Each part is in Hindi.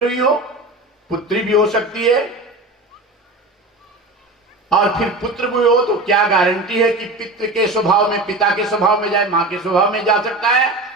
भी हो, पुत्री भी हो सकती है, और फिर पुत्र भी हो तो क्या गारंटी है कि पितृ के स्वभाव में, पिता के स्वभाव में जाए, मां के स्वभाव में जा सकता है।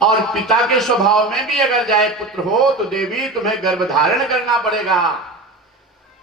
और पिता के स्वभाव में भी अगर जाए पुत्र हो तो देवी तुम्हें गर्भधारण करना पड़ेगा,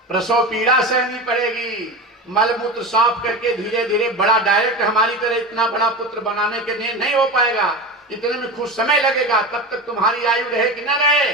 प्रसव पीड़ा सहनी पड़ेगी, मलमूत्र साफ करके धीरे धीरे बड़ा, डायरेक्ट हमारी तरह इतना बड़ा पुत्र बनाने के लिए नहीं हो पाएगा, इतने में कुछ समय लगेगा, तब तक तुम्हारी आयु रहे कि न रहे।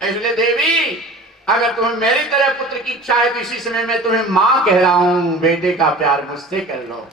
इसलिए देवी अगर तुम्हें मेरी तरह पुत्र की इच्छा है तो इसी समय मैं तुम्हें मां कह रहा हूं, बेटे का प्यार मुझसे कर लो।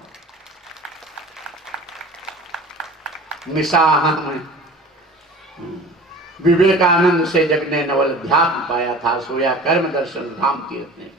निशाहन विवेकानंद से जग ने नवल ध्यान पाया था, सोया कर्म दर्शन धाम तीर्थ ने,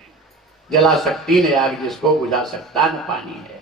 जला शक्ति ने आग जिसको बुझा सकता न पानी है।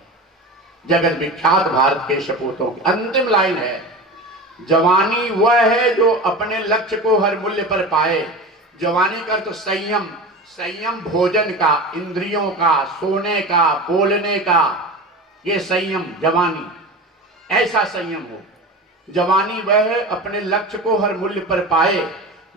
जगत विख्यात भारत के सपूतों की अंतिम लाइन है, जवानी वह है जो अपने लक्ष्य को हर मूल्य पर पाए। जवानी का तो संयम, संयम भोजन का, इंद्रियों का, सोने का, बोलने का, ये संयम जवानी, ऐसा संयम हो। जवानी वह है अपने लक्ष्य को हर मूल्य पर पाए।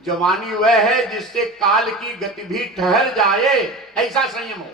जवानी वह है जिससे काल की गति भी ठहर जाए, ऐसा संयम हो।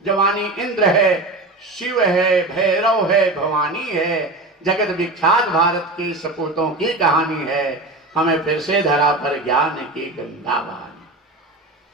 जवानी इंद्र है, शिव है, भैरव है, भवानी है, जगत विख्यात भारत के सपूतों की कहानी है। हमें फिर से धरा पर ज्ञान की गंगा बहानी।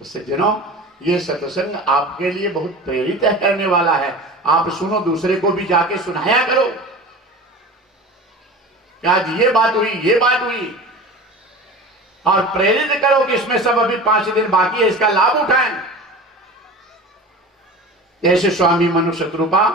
तो सज्जनों, ये सत्संग आपके लिए बहुत प्रेरित करने वाला है। आप सुनो, दूसरे को भी जाके सुनाया करो, क्या ये बात हुई, ये बात हुई, और प्रेरित करो कि इसमें सब अभी 5 दिन बाकी है, इसका लाभ उठाएं। जैसे स्वामी मनु शत्रुपा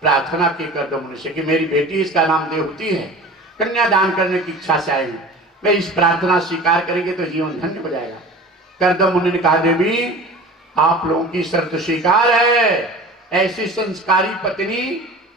प्रार्थना की करदम मुनि से कि मेरी बेटी, इसका नाम देवती है, कन्यादान करने की इच्छा से आई हूं, वे इस प्रार्थना स्वीकार करेंगे तो जीवन धन्य हो जाएगा। करदम मुनि ने कहा, देवी आप लोगों की शर्त स्वीकार है, ऐसी संस्कारी पत्नी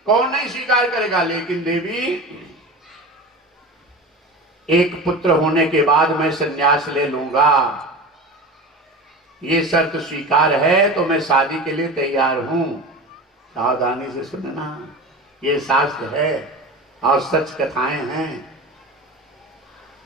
कौन नहीं स्वीकार करेगा, लेकिन देवी एक पुत्र होने के बाद मैं संन्यास ले लूंगा, ये शर्त स्वीकार है तो मैं शादी के लिए तैयार हूं। सावधानी से सुनना, ये शास्त्र है और सच कथाएं हैं।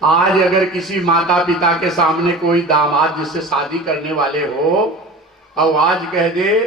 आज अगर किसी माता पिता के सामने कोई दामाद जिससे शादी करने वाले हो और आज कह दे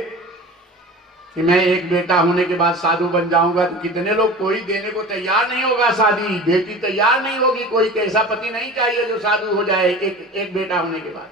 कि मैं एक बेटा होने के बाद साधु बन जाऊंगा, तो कितने लोग, कोई देने को तैयार नहीं होगा शादी, बेटी तैयार नहीं होगी, कोई कैसा पति नहीं चाहिए जो साधु हो जाए एक बेटा होने के बाद।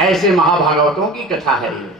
ऐसे महाभागवतों की कथा है ये।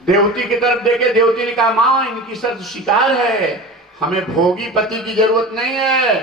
देवती की तरफ देखे, देवती ने कहा, मां इनकी शर्त स्वीकार है, हमें भोगी पति की जरूरत नहीं है,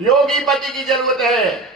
योगी पति की जरूरत है,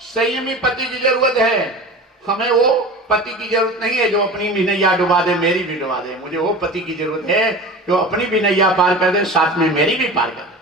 संयमी पति की जरूरत है। हमें वो पति की जरूरत नहीं है जो अपनी भी नैया डुबा दे, मेरी भी डुबा दे। मुझे वो पति की जरूरत है जो अपनी भी नैया पार कर दे, साथ में मेरी भी पार कर दे।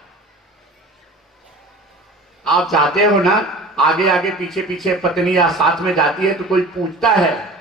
आप चाहते हो ना, आगे आगे पीछे पीछे पत्नी या साथ में जाती है तो कोई पूछता है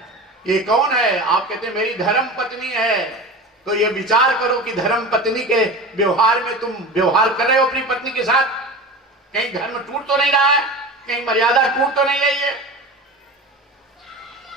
ये कौन है, आप कहते हैं मेरी धर्म पत्नी है। तो ये विचार करो कि धर्म पत्नी के व्यवहार में तुम व्यवहार कर रहे हो अपनी पत्नी के साथ, कहीं धर्म टूट तो नहीं रहा है, कहीं मर्यादा टूट तो नहीं रही है।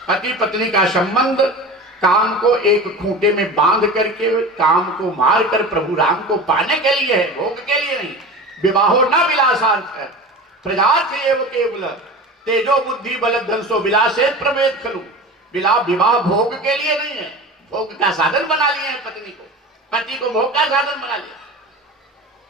पति पत्नी का संबंध काम को एक खूंटे में बांध करके, काम को मारकर प्रभु राम को पाने के लिए है, भोग के लिए नहीं। विवाहो न विलासार्थ है, प्रजार्थ एव केवल, तेजो बुद्धि बल धन सो विलासे प्रवेद खलु। विवाह भोग के लिए नहीं है, भोग का साधन बना लिया है पत्नी को, पति को भोग का साधन बना लिया।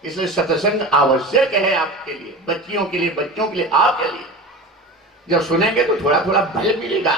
इसलिए सत्संग आवश्यक है आपके लिए, बच्चियों के लिए, बच्चों के लिए, आपके लिए। जब सुनेंगे तो थोड़ा थोड़ा बल मिलेगा,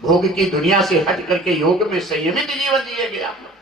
भोग की दुनिया से हट करके योग में संयमित जीवन जिएंगे आप लोग।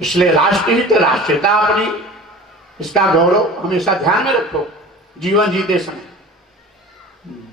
इसलिए राष्ट्रहित, राष्ट्रीयता अपनी, इसका गौरव हमेशा ध्यान में रखो जीवन जीते समय।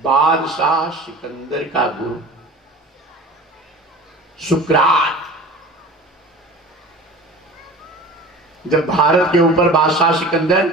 बादशाह सिकंदर का गुरु सुकरात, जब भारत के ऊपर बादशाह सिकंदर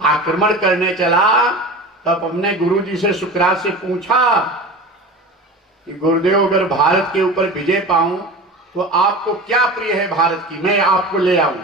आक्रमण करने चला, तब अपने गुरुजी से, सुकरात से पूछा कि गुरुदेव अगर भारत के ऊपर विजय पाऊं तो आपको क्या प्रिय है भारत की, मैं आपको ले आऊं।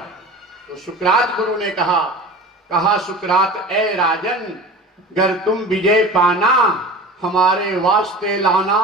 तो सुकरात गुरु ने कहा सुकरात, ए राजन, अगर तुम विजय पाना हमारे वास्ते लाना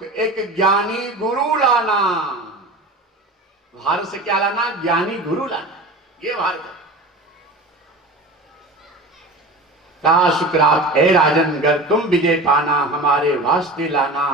तो एक ज्ञानी गुरु लाना। भारत से क्या लाना? ज्ञानी गुरु लाना, ये भारत है। कहा सुकरात, हे राजन गर तुम विजय पाना, हमारे वास्ते लाना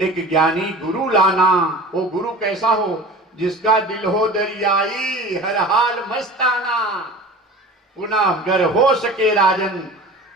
एक ज्ञानी गुरु लाना। वो गुरु कैसा हो? जिसका दिल हो दरियाई, हर हाल मस्ताना। पुनः गर हो सके राजन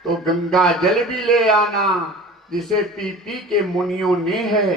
तो गंगा जल भी ले आना, जिसे पी पी के मुनियों ने है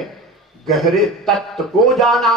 गहरे तत्व को जाना।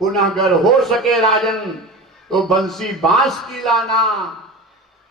पुनः गर हो सके राजन तो बंसी बांस की लाना,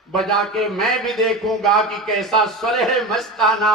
बजा के मैं भी देखूंगा कि कैसा स्वर है मस्ताना।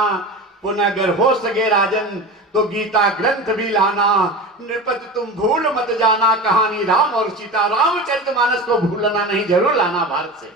पुनः अगर हो सके राजन तो गीता ग्रंथ भी लाना, नृपत तुम भूल मत जाना कहानी राम और सीता। रामचरितमानस को भूलना नहीं, जरूर लाना भारत से।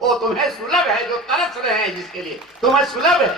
वो तुम्हें सुलभ है, जो तरस रहे हैं जिसके लिए तुम्हें सुलभ है।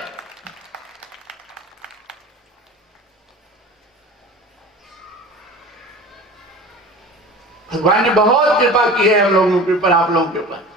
भगवान ने बहुत कृपा की है हम लोगों के ऊपर, आप लोगों के ऊपर।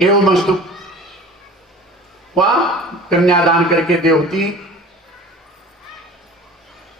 एवं वस्तु कन्यादान करके देवती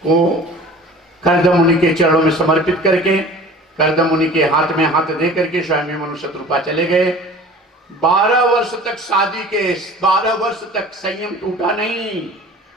को कर्दम मुनि के चरणों में समर्पित करके, कर्दम मुनि के हाथ में हाथ दे करके स्वयं मनुष्य रूपा चले गए। 12 वर्ष तक शादी के, 12 वर्ष तक संयम टूटा नहीं।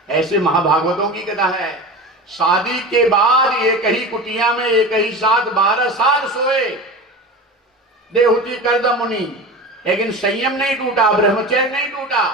ऐसे महाभागवतों की कथा है। शादी के बाद एक ही कुटिया में एक ही साथ 12 साल सोए देवहूति कर्दम मुनि, लेकिन संयम नहीं टूटा, ब्रह्मचर्य नहीं टूटा।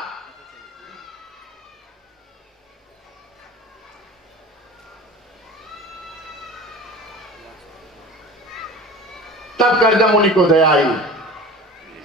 तब कर्दम मुनि को दया आई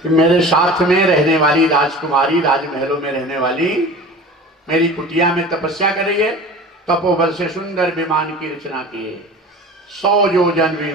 कि मेरे साथ में रहने वाली राजकुमारी, राजमहलों में रहने वाली मेरी कुटिया में तपस्या कर रही है। तपोबल से सुंदर विमान की रचना किए, 100 योजन भी,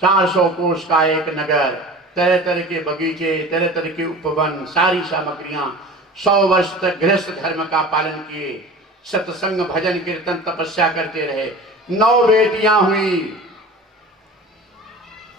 400 कोष का एक नगर, तरह तरह के बगीचे, तरह तरह के उपवन, सारी सामग्रियां, 100 वर्ष तक गृहस्थ धर्म का पालन किए, सत्संग भजन कीर्तन तपस्या करते रहे। 9 बेटियां हुई,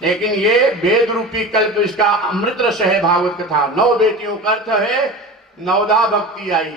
लेकिन ये वेद रूपी कल्प, इसका अमृत रस है भागवत कथा। 9 बेटियों का अर्थ है नवदा भक्ति आई।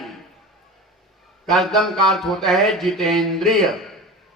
कर्दम का अर्थ होता है जितेंद्रिय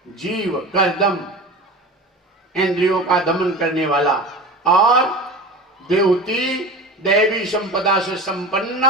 जीव, कर्दम इंद्रियों का दमन करने वाला, और देवती दैवी संपदा से संपन्न,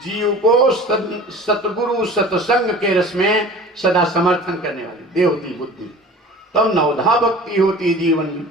जीव को सतगुरु सत्संग के रस में सदा समर्थन करने वाली देवती बुद्धि। तब नवधा भक्ति होती जीवन में।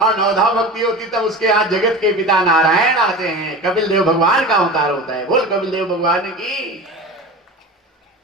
और नवधा भक्ति होती तब उसके यहाँ जगत के पिता नारायण आते हैं, कपिल देव भगवान का अवतार होता है। बोल कपिल देव भगवान की,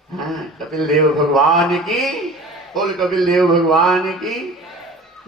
हाँ कपिल देव भगवान की, बोल कपिल देव भगवान की।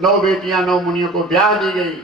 9 बेटियां 9 मुनियों को ब्याह दी गई।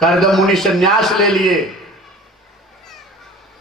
कर्दम मुनि संन्यास ले लिए।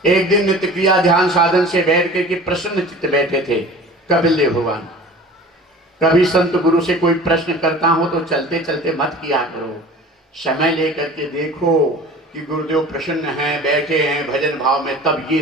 एक दिन नित्य क्रिया ध्यान साधन से बैठ करके प्रसन्न चित्त बैठे थे कपिल देव भगवान। कभी संत गुरु से कोई प्रश्न करता हो तो चलते चलते मत किया करो, समय लेकर के देखो कि गुरुदेव प्रसन्न हैं, बैठे हैं भजन भाव में, तब ये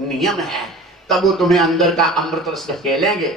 नियम है, तब वो तुम्हें अंदर का अमृत रस ढकेलेंगे।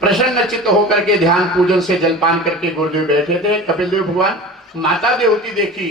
प्रसन्न चित्त होकर के ध्यान पूजन से जलपान करके गुरुदेव बैठे थे। कपिल देव भगवान, माता देवती देखी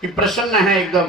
कि प्रसन्न है एकदम,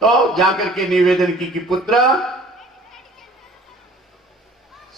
तो जाकर के निवेदन की कि पुत्र,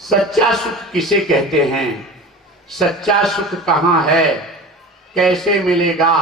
सच्चा सुख किसे कहते हैं, सच्चा सुख कहां है, कैसे मिलेगा?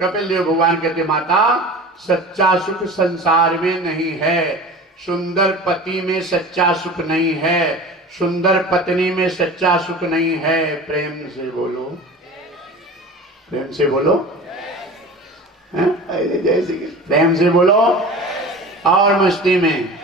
कपिल देव भगवान कहते, माता सच्चा सुख संसार में नहीं है, सुंदर पति में सच्चा सुख नहीं है, सुंदर पत्नी में सच्चा सुख नहीं है। प्रेम से बोलो, प्रेम से बोलो, जैसे प्रेम से बोलो। और मस्ती में,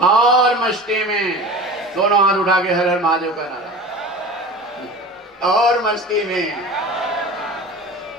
और मस्ती में, दोनों हाथ उठा के हर हर महादेव का नारा। और मस्ती में,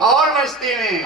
और मस्ती में।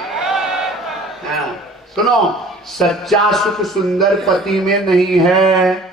हाँ, सुनो, सच्चा सुख सुंदर पति में नहीं है।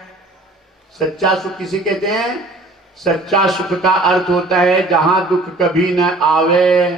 सच्चा सुख किसे कहते हैं? सच्चा सुख का अर्थ होता है जहां दुख कभी न आवे।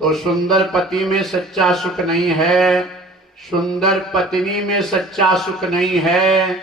तो सुंदर पति में सच्चा सुख नहीं है, सुंदर पत्नी में सच्चा सुख नहीं है,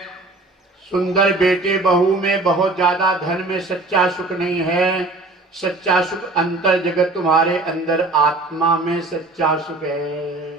सुंदर बेटे बहू में बहुत ज्यादा धन में सच्चा सुख नहीं है, सच्चा सुख अंतर जगत, तुम्हारे अंदर आत्मा में सच्चा सुख है।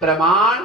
प्रमाण,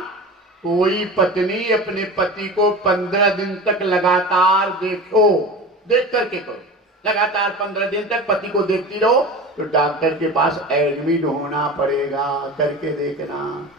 कोई पत्नी अपने पति को 15 दिन तक लगातार देखो, देख करके करो, लगातार 15 दिन तक पति को देखती रहो तो डॉक्टर के पास एडमिट होना पड़ेगा, करके देखना।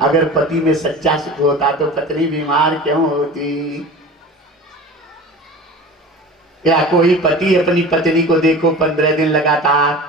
अगर पति में सच्चा सुख होता तो पत्नी बीमार क्यों होती? या कोई पति अपनी पत्नी को देखो 15 दिन लगातार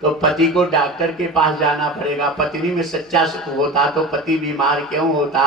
तो पति को डॉक्टर के पास जाना पड़ेगा। पत्नी में सच्चा सुख होता तो पति बीमार क्यों होता?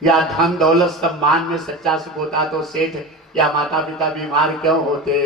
या धन दौलत सम्मान में सच्चा सुख होता तो सेठ या माता पिता बीमार क्यों होते?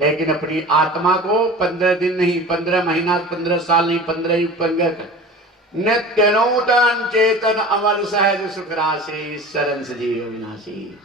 लेकिन अपनी आत्मा को 15 दिन नहीं, 15 महीना, 15 साल नहीं, 15 युग 15 नित्य नूतन चेतन अमर सहज सुख राशि शरण सजीव विनाशी।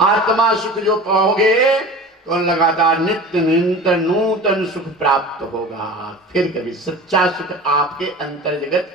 आत्मा सुख जो पाओगे तो लगातार नित्य निरंतर नूतन सुख प्राप्त होगा। फिर कभी सच्चा सुख आपके अंतर जगत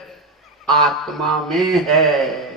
आत्मा में है।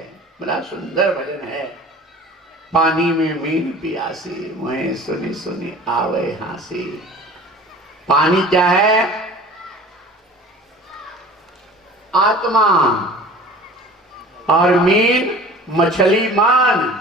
बड़ा सुंदर भजन है। पानी में मीन पियासी, मुझे सुनी सुनी आवे हासी। पानी क्या है? आत्मा। और मीन मछली मान।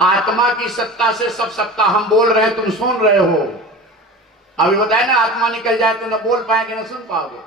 आत्मा की सत्ता से सब सत्ता। हम बोल रहे हैं, तुम सुन रहे हो। अभी बताए ना, आत्मा निकल जाए तो न बोल पाएंगे न सुन पाओगे।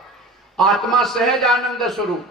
आत्मा सहज आनंद स्वरूप,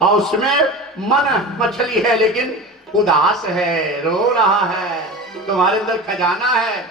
और उसमें मन मछली है लेकिन उदास है, रो रहा है। तुम्हारे अंदर खजाना है,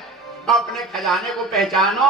अपने खजाने को पहचानो।